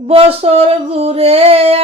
বছর ঘুরে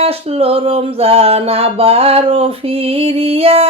আসলো রমজান আবারও ফিরিয়া,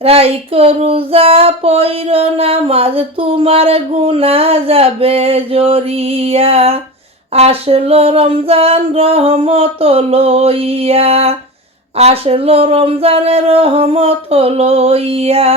রাইকো রোজা পইর নামাজ তোমার গুনাহ যাবে জরিয়া। আসলো রমজান রহমত লইয়া, আসলো রমজানের রহমত লইয়া।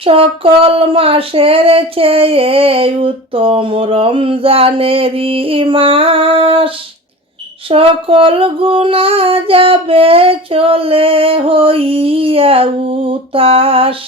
সকল মাসের চেয়ে উত্তম রমজানেরই মাস, সকল গুনাহ যাবে চলে হইয়া উতাস।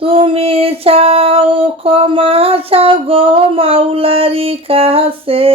তুমি চাও ক্ষমা চাও গো মাওলারি কাছে,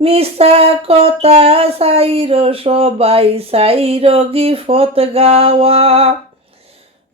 মিছা কথা চাইর সবাই চাইর গিফত গাওয়া।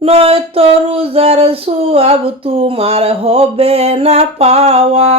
নয়তো রোজার সুয়াব তোমার হবে না পাওয়া।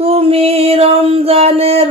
তুমি রমজানের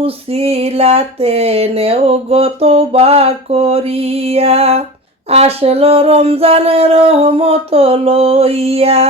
উসিলাতে নেও গো তওবা করিয়া, আসলো রমজানের রহমত লইয়া,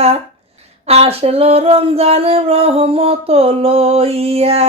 আসলো রমজানের রহমত লইয়া।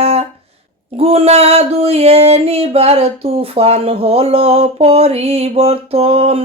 গুনাহ ধুয়ে নিবার তুফান হলো পরিবর্তন,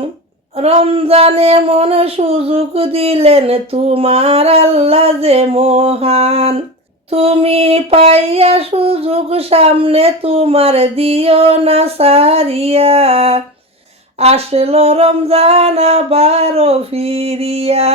রমজানে মনে সুযোগ দিলেন তোমার আল্লাহ যে মহান। তুমি পাইয়া সুযোগ সামনে তোমার দিও না সারিয়া, আসলো রমজান আবারও ফিরিয়া,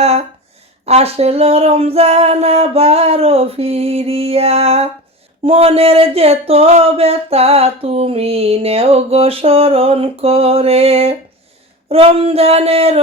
আসলো রমজান আবারও ফিরিয়া। মনের যেত ব্যথা তুমি নেও গো স্মরণ করে, রমজানের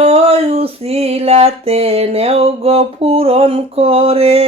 উসিলাতে নেও গো পূরণ করে।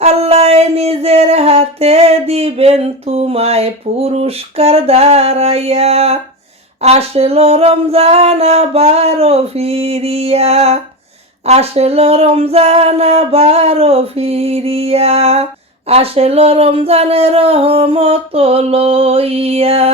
আল্লাহ নিজের হাতে দিবেন তোমায় পুরস্কার দাঁড়াইয়া, আসলো রমজান আবারও ফিরিয়া, আসলো রমজান আবারও ফিরিয়া। আসলো রমজানের রহমত লইয়া।